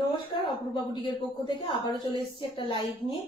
নমস্কার, অপরূপা বুটিকের পক্ষ থেকে আবারও চলে এসেছি একটা লাইভ নিয়ে।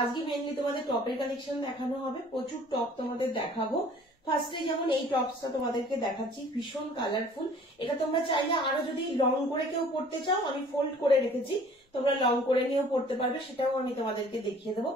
আজকে মেইনলি তোমাদের টপের কালেকশন দেখানো হবে। প্রচুর টপ তোমাদের দেখাবো। ফার্স্টে যেমন এই টপসটা তোমাদেরকে দেখাচ্ছি, ভীষণ কালারফুল। এটা তোমরা চাইলে আরো যদি লং করে কেউ পড়তে চাও, আমি ফোল্ড করে রেখেছি, তোমরা লং করে নিয়েও পড়তে পারবে, সেটাও আমি তোমাদেরকে দেখিয়ে দেবো।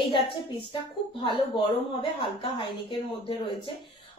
এই যাচ্ছে পিসটা, খুব ভালো গরম হবে, হালকা হাইনেকের মধ্যে রয়েছে।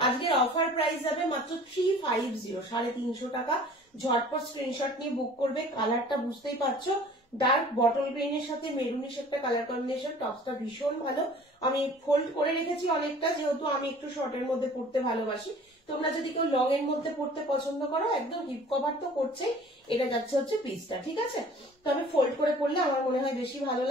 আজকের অফার প্রাইস যাবে মাত্র 350, 350 টাকা। ঝটপট স্ক্রিনশট নিয়ে বুক করবে। কালারটা বুঝতেই পারছো, ডার্ক বটল গ্রিনের সাথে মেরুনিশ একটা কালার কম্বিনেশন। টপসটা ভীষণ ভালো। আমি ফোল্ড করে রেখেছি অনেকটা, যেহেতু আমি একটু শর্টের মধ্যে পড়তে ভালোবাসি। তোমরা যদি কেউ লং এর মধ্যে পড়তে পছন্দ করো, একদম হিপ কভার তো করছেই, এটা যাচ্ছে হচ্ছে পিসটা, ঠিক আছে। তো আমি ফোল্ড করে পড়লে আমার মনে হয় বেশি ভালো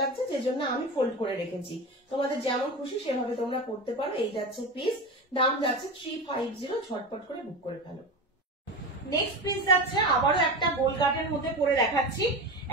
লাগছে, যে জন্য আমি ফোল্ড করে রেখেছি। তোমাদের যেমন খুশি সেভাবে তোমরা পড়তে পারো। এই যাচ্ছে পিস, দাম যাচ্ছে 350। ঝটপট করে বুক করে ফেলো। নেক্সট পিস যাচ্ছে আবারও একটা গোল কাটের মধ্যে পরে দেখাচ্ছি।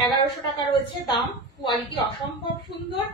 1100 টাকা রয়েছে দাম। কোয়ালিটি অসম্ভব সুন্দর,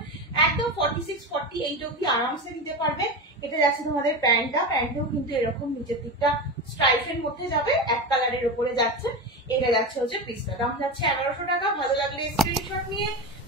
একদম 46-48 অব্দি আরামসে নিতে পারবে। এটা যাচ্ছে তোমাদের প্যান্টটা, প্যান্টেও কিন্তু এরকম নিচের দিকটা স্ট্রাইপের মধ্যে যাবে, এক কালারের উপরে যাচ্ছে। এটা যাচ্ছে হচ্ছে পিসটা, দাম যাচ্ছে 1100 টাকা। ভালো লাগলে স্ক্রিনশট নিয়ে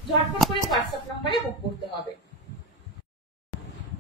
ঝটপট করে হোয়াটসঅ্যাপ নাম্বারে বুক করতে হবে।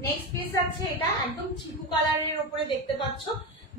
নেক্সট পিস যাচ্ছে এটা একদম চিকু কালারের উপরে দেখতে পাচ্ছ,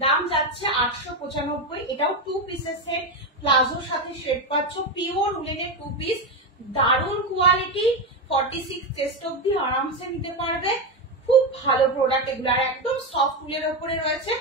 দাম যাচ্ছে 895। এটাও 2 পিসের সেট, প্লাজোর সাথে শেড পাচ্ছ, পিওর উলেনের 2 পিস, দারুণ কোয়ালিটি, 46 চেস্ট অব্দি আরামসে নিতে পারবে। খুব ভালো প্রোডাক্ট এগুলো, আর একদম সফট উলের উপরে রয়েছে।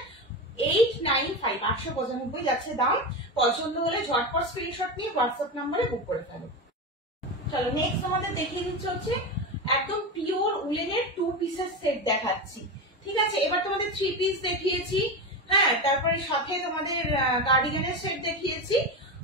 895, 895 যাচ্ছে দাম। পছন্দ হলে ঝটপট স্ক্রিনশট নিয়ে হোয়াটসঅ্যাপ নাম্বারে বুক করে ফেলো। চলো নেক্সট আমাদের দেখিয়ে দিচ্ছে হচ্ছে একদম পিওর উলেনের 2 পিসের সেট দেখাচ্ছি, ঠিক আছে। এবার তোমাদের 3 পিস দেখিয়েছি, হ্যাঁ, তারপরে সাথে তোমাদের কার্ডিগানের সেট দেখিয়েছি।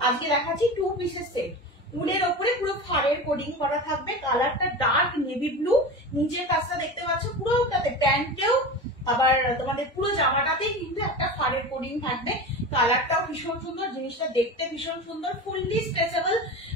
আজকে দেখাচ্ছি 2 পিসের সেট। উলের ওপরে পুরো ফারের কোডিং করা থাকবে, কালারটা ডার্ক নেভি ব্লু। নিচের কাজটা দেখতে পাচ্ছ পুরো, তাতে প্যান্টেও আবার তোমাদের পুরো জামাটাতেই কিন্তু একটা ফারের কোডিং থাকবে। কালারটাও ভীষণ সুন্দর, জিনিসটা দেখতে ভীষণ সুন্দর, ফুললি স্ট্রেচেবল।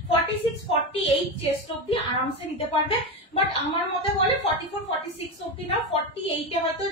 46-48 চেস্ট অব্দি আরামসে নিতে পারবে। বাট আমার মতে বলে 44-46 অব্দি না, 48 এ হয়তো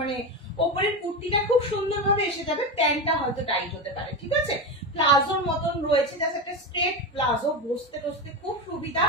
মানে ওপরের কুর্তিটা খুব সুন্দরভাবে এসে যাবে, প্যান্টটা হয়তো টাইট হতে পারে, ঠিক আছে। প্লাজোর মতন রয়েছে, জাস্ট একটা স্ট্রেট প্লাজো, বসতে টসতে খুব সুবিধা।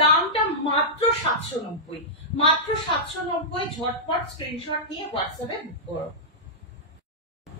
দামটা মাত্র 790, মাত্র 790। ঝটপট স্ক্রিনশট নিয়ে হোয়াটসঅ্যাপে বুক করো।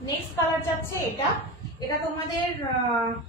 নেক্সট কালার যাচ্ছে এটা, এটা তোমাদের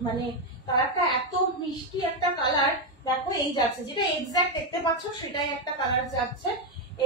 মানে কালারটা এত মিষ্টি একটা কালার। দেখো এই যাচ্ছে, যেটা এক্সাক্ট দেখতে পাচ্ছ সেটাই একটা কালার যাচ্ছে।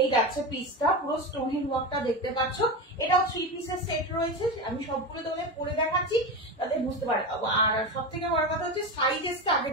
এই যাচ্ছে পিসটা, পুরো স্টোনের ওয়ার্কটা দেখতে পাচ্ছ। এটাও 3 পিসের সেট রয়েছে, আমি সবগুলো তোমাদের পরে দেখাচ্ছি তাতে বুঝতে পারবে। আর সব থেকে বড় কথা হচ্ছে সাইজেসটা আগে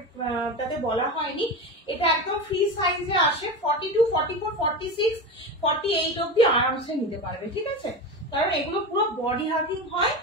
তাতে বলা হয়নি। এটা একদম ফ্রি সাইজে আসে, 42, 44, 46, 48 অব্দি আরামসে নিতে পারবে, ঠিক আছে। কারণ এগুলো পুরো বডি হাগিং হয়,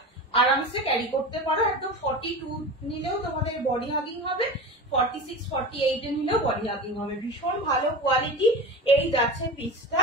আরামসে ক্যারি করতে পারো। একদম 42 নিলেও তোমাদের বডি হাগিং হবে, 46-48 এ নিলেও বডি হাগিং হবে। ভীষণ ভালো কোয়ালিটি। এই যাচ্ছে পিসটা,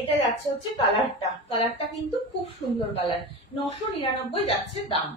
এটা যাচ্ছে হচ্ছে কালারটা, কালারটা কিন্তু খুব সুন্দর কালার। 999 যাচ্ছে দাম।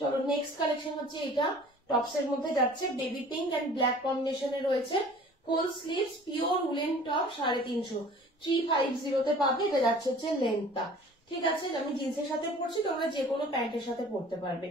চলো নেক্সট কালেকশন হচ্ছে এটা, টপস এর মধ্যে যাচ্ছে বেবি পিঙ্ক এন্ড ব্ল্যাক কম্বিনেশনে রয়েছে। ফুল স্লিভস পিওর উলেন টপ, 350, 350 তে পাবে। এটা যাচ্ছে হচ্ছে লেন্থটা, ঠিক আছে। আমি জিন্সের সাথে পরছি, তোমরা যে কোনো প্যান্টের সাথে পরতে পারবে।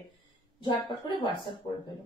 ঝটপট করে হোয়াটসঅ্যাপ করে ফেলো।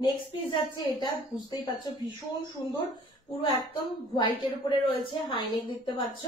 নেক্সট পিস যাচ্ছে এটা, বুঝতেই পারছো ভীষণ সুন্দর, পুরো একদম হোয়াইট এর উপরে রয়েছে, হাইনেক দেখতে পাচ্ছ।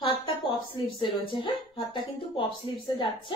হাতটা পপ স্লিভস এ রয়েছে, হ্যাঁ, হাতটা কিন্তু পপ স্লিভস এ যাচ্ছে।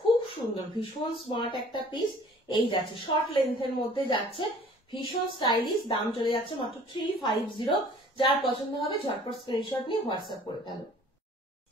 খুব সুন্দর, ভীষণ স্মার্ট একটা পিস। এই যাচ্ছে শর্ট লেন্থের মধ্যে যাচ্ছে, ভীষণ স্টাইলিশ। দাম চলে যাচ্ছে মাত্র 350। যার পছন্দ হবে ঝটপট স্ক্রিনশট নিয়ে হোয়াটসঅ্যাপ করে ফেলো।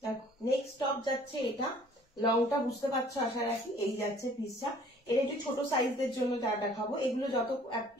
দেখো নেক্সট টপ যাচ্ছে এটা, লংটা বুঝতে পারছো আশা রাখি। এই যাচ্ছে পিসটা, এটা একটু ছোট সাইজদের জন্য যা দেখাবো। এগুলো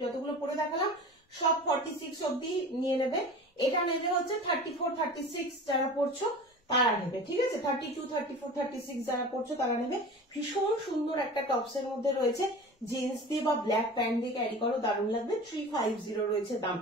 যতগুলো পরে দেখালাম সব 46 অব্দি নিয়ে নেবে। এটা নেবে হচ্ছে 34-36 যারা পড়ছো তারা নেবে, ঠিক আছে। 32-34-36 যারা পড়ছো তারা নেবে। ভীষণ সুন্দর একটা টপস এর মধ্যে রয়েছে, জিন্স দিয়ে বা ব্ল্যাক প্যান্ট দিয়ে ক্যারি করো, দারুণ লাগবে। 350 রয়েছে দাম,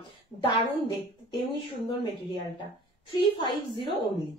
দারুণ দেখতে, তেমনি সুন্দর মেটেরিয়ালটা। 350 অনলি।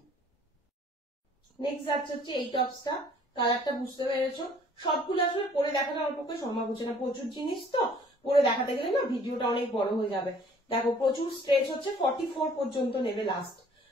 নেক্সট যাচ্ছে হচ্ছে এই টপসটা, কালারটা বুঝতে পেরেছো। সবগুলো আসলে পরে দেখানো আমার পক্ষে সম্ভব হচ্ছে না, প্রচুর জিনিস তো পরে দেখাতে গেলে না ভিডিওটা অনেক বড় হয়ে যাবে। দেখো প্রচুর স্ট্রেচ হচ্ছে, 44 পর্যন্ত নেবে,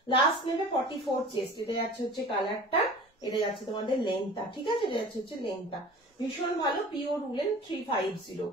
লাস্ট নেবে 44 চেস্ট। এটা যাচ্ছে হচ্ছে কালারটা, এটা যাচ্ছে তোমাদের লেন্থটা, ঠিক আছে। এটা যাচ্ছে হচ্ছে লেন্থটা, ভীষণ ভালো, পিওর উলেন, 350।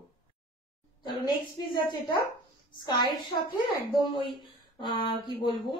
চলো নেক্সট পিস আছে, এটা স্কাইয়ের সাথে একদম ওই কি বলবো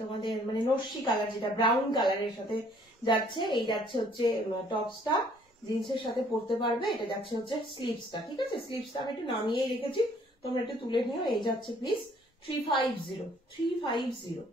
তোমাদের মানে নস্যি কালার, যেটা ব্রাউন কালারের সাথে যাচ্ছে। এই যাচ্ছে হচ্ছে টপসটা, জিন্সের সাথে পরতে পারবে। এটা যাচ্ছে হচ্ছে স্লিভসটা, ঠিক আছে? স্লিভসটা আমি একটু নামিয়ে রেখেছি, তোমরা একটু তুলে নিও। এই যাচ্ছে প্লিজ 350।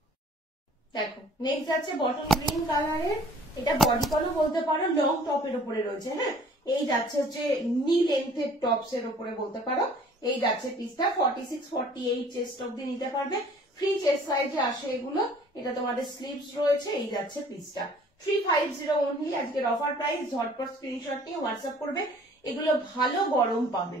দেখো নেক্সট যাচ্ছে বটল গ্রিন কালারের, এটা বডিকনও বলতে পারো, লং টপের উপরে রয়েছে। হ্যাঁ, এই যাচ্ছে হচ্ছে নি লেন্থের টপস এর উপরে বলতে পারো। এই যাচ্ছে পিসটা 46-48 চেস্ট অব্দি নিতে পারবে, ফ্রি চেস্ট সাইজে আসে এগুলো। এটা তোমাদের স্লিভস রয়েছে। এই যাচ্ছে পিসটা 350 অনলি। আজকের অফার প্রাইস, ঝটপট স্ক্রিনশট নিয়ে হোয়াটসঅ্যাপ করবে, এগুলো ভালো গরম পাবে।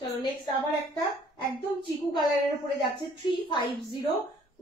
চলো নেক্সট আবার একটা একদম চিকু কালারের উপরে যাচ্ছে 350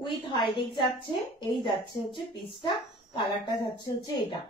উইথ হাইনেক যাচ্ছে। এই যাচ্ছে হচ্ছে পিসটা, কালারটা যাচ্ছে হচ্ছে এটা।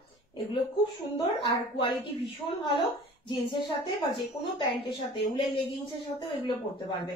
এগুলো খুব সুন্দর আর কোয়ালিটি ভীষণ ভালো, জিন্সের সাথে বা যে কোনো প্যান্টের সাথে, উলেন লেগিংস এর সাথেও এগুলো পরতে পারবে,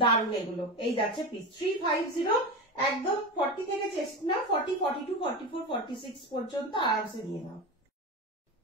দারুণ এগুলো। এই যাচ্ছে পিস 350, একদম 40 থেকে চেস্ট না, 40, 42, 44, 46 পর্যন্ত আরামসে নিয়ে নাও।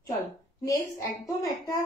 চলো নেক্সট একদম একটা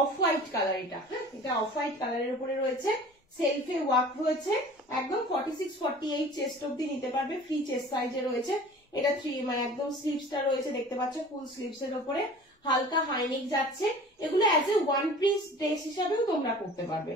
অফ হোয়াইট কালার, এটা হ্যাঁ, এটা অফ হোয়াইট কালারের উপরে রয়েছে, সেলফে ওয়ার্ক রয়েছে, একদম 46-48 চেস্ট অব্দি নিতে পারবে, ফ্রি চেস্ট সাইজে রয়েছে। এটা মানে একদম স্লিভসটা রয়েছে, দেখতে পাচ্ছ ফুল স্লিভস এর উপরে হালকা হাইনেক যাচ্ছে। এগুলো as a one piece dress হিসাবেও তোমরা করতে পারবে।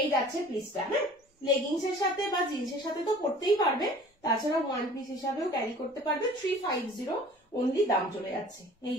এই যাচ্ছে পিসটা, হ্যাঁ, লেগিংস এর সাথে বা জিন্সের সাথে তো করতেই পারবে, তাছাড়া ওয়ান পিস হিসাবেও ক্যারি করতে পারবে। 350 অনলি দাম চলে যাচ্ছে। এই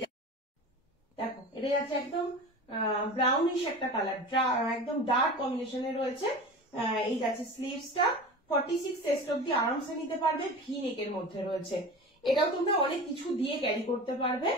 দেখো এটা যাচ্ছে একদম ব্রাউনিশ একটা কালার, একদম ডার্ক কম্বিনেশনে রয়েছে। এই যাচ্ছে স্লিভসটা 46 চেস্ট অব্দি আরামসে নিতে পারবে, ভি নেকের মধ্যে রয়েছে। এটাও তোমরা অনেক কিছু দিয়ে ক্যারি করতে পারবে।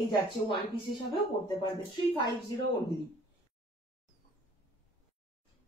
এই যাচ্ছে ওয়ান পিস হিসাবেও করতে পারবে, 350 অনলি।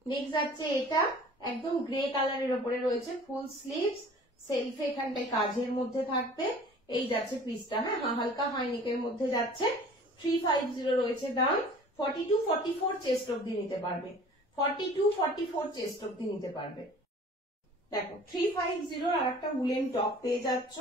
নেক্সট যাচ্ছে এটা একদম গ্রে কালারের উপরে রয়েছে, ফুল স্লিভস, সেলফে এখানটায় কাজের মধ্যে থাকবে। এই যাচ্ছে পিসটা, হ্যাঁ, হালকা হাইনেকের মধ্যে যাচ্ছে, 350 রয়েছে দাম। 42-44 চেস্ট অব্দি নিতে পারবে, 42-44 চেস্ট অব্দি নিতে পারবে। দেখো 350 আর একটা উলেন টপ পেয়ে যাচ্ছ,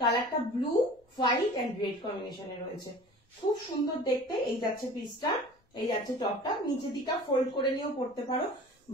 কালারটা ব্লু, হোয়াইট এন্ড রেড কম্বিনেশনে রয়েছে, খুব সুন্দর দেখতে। এই যাচ্ছে পিসটা, এই যাচ্ছে টপটা, নিচের দিকটা ফোল্ড করে নিয়েও পড়তে পারো,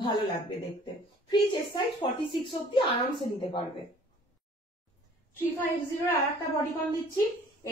ভালো লাগবে দেখতে। ফ্রি চেস্ট সাইজ 46 অব্দি আরামসে নিতে পারবে। 350 আর একটা বডিকন দিচ্ছি,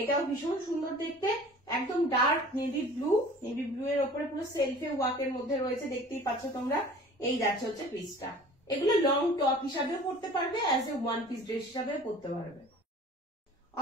এটাও ভীষণ সুন্দর দেখতে, একদম dark navy blue, navy blue এর উপরে পুরো সেলফে ওয়ার্কের মধ্যে রয়েছে, দেখতেই পাচ্ছ তোমরা। এই যাচ্ছে হচ্ছে পিসটা, এগুলো লং টপ হিসাবেও পড়তে পারবে, as a one piece dress হিসাবেও পড়তে পারবে।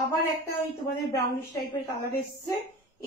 আবার একটা ওই তোমাদের ব্রাউনিশ টাইপের কালার এসছে,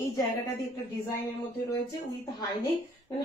এই জায়গাটা দিয়ে একটা ডিজাইনের মধ্যে রয়েছে উইথ হাইনেক,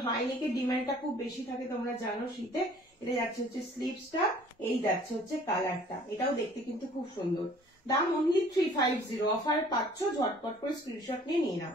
হাইনেকের ডিমান্ডটা খুব বেশি থাকে তোমরা জানো শীতে। এটা যাচ্ছে হচ্ছে স্লিভসটা, এই যাচ্ছে হচ্ছে কালারটা, এটাও দেখতে কিন্তু খুব সুন্দর। দাম অনলি 350, অফার পাচ্ছ, ঝটপট করে স্ক্রিনশট নিয়ে নাও।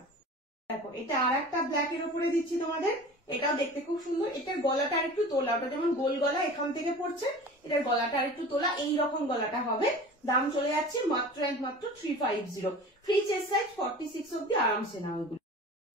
দেখো এটা আর একটা ব্ল্যাক এর উপরে দিচ্ছি তোমাদের, এটাও দেখতে খুব সুন্দর। এটার গলাটা আর একটু তোলা, ওটা যেমন গোল গলা এখান থেকে পড়ছে, এটার গলাটা আর একটু তোলা, এইরকম গলাটা হবে। দাম চলে যাচ্ছে মাত্র মাত্র 350, ফ্রি চেস্ট সাইজ 46 অব্দি আরামসে নাও এগুলো।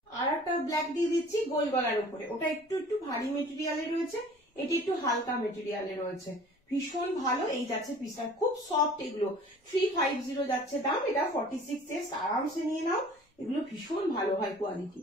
আর একটা ব্ল্যাক দিয়ে দিচ্ছি গোল গলার উপরে, ওটা একটু একটু ভারী মেটেরিয়ালে রয়েছে, এটি একটু হালকা মেটেরিয়ালে রয়েছে, ভীষণ ভালো। এই যাচ্ছে পিসটা, খুব সফট এগুলো, 350 যাচ্ছে দাম। এটা 46 চেস্ট, আরামসে নিয়ে নাও, এগুলো ভীষণ ভালো হয় কোয়ালিটি।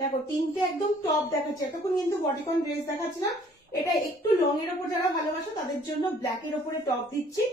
দেখো তিনটে একদম টপ দেখাচ্ছে, এতক্ষণ কিন্তু বডিকন ড্রেস দেখাচ্ছিলাম, এটা একটু লং এর ওপর যারা ভালোবাসো তাদের জন্য ব্ল্যাক এর ওপরে টপ দিচ্ছি।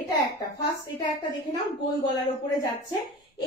এটা একটা ফার্স্ট, এটা একটা দেখে নাও, গোল গলার ওপরে যাচ্ছে,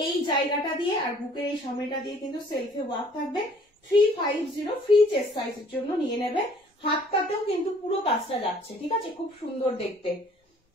এই জায়গাটা দিয়ে আর বুকের এই সামনেটা দিয়ে কিন্তু সেলফে ওয়ার্ক থাকবে। 350 ফ্রি চেস্ট সাইজের জন্য নিয়ে নেবে। হাতটাতেও কিন্তু পুরো কাজটা যাচ্ছে, ঠিক আছে, খুব সুন্দর দেখতে,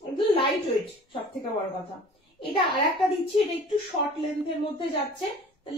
একদম লাইট ওয়েট, সব থেকে বড় কথা। এটা আর একটা দিচ্ছি, এটা একটু শর্ট লেন্থের মধ্যে যাচ্ছে,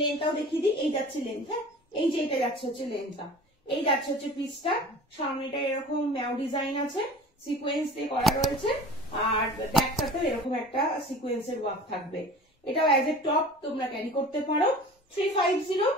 লেন্থটাও দেখিয়ে দিই। এই যাচ্ছে লেন্থ, হ্যাঁ, এই যে এটা যাচ্ছে হচ্ছে লেন্থটা, এই যাচ্ছে হচ্ছে পিসটা, সামনেটা এরকম ম্যাও ডিজাইন আছে, সিকোয়েন্স দিয়ে করা রয়েছে, আর ব্যাকটাতেও এরকম একটা সিকোয়েন্সের ওয়ার্ক থাকবে। এটাও অ্যাজ এ টপ তোমরা ক্যারি করতে পারো। 350,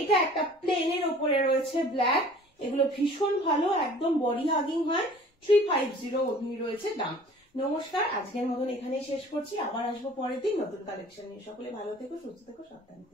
এটা একটা প্লেনের ওপরে রয়েছে ব্ল্যাক, এগুলো ভীষণ ভালো, একদম বডি হাগিং হয়। 350 অমনি রয়েছে দাম। নমস্কার, আজকের মতন এখানেই শেষ করছি, আবার আসবো পরের দিন নতুন কালেকশন নিয়ে। সকলে ভালো থেকো, সুস্থ থেকো, সাবধানে থেকো।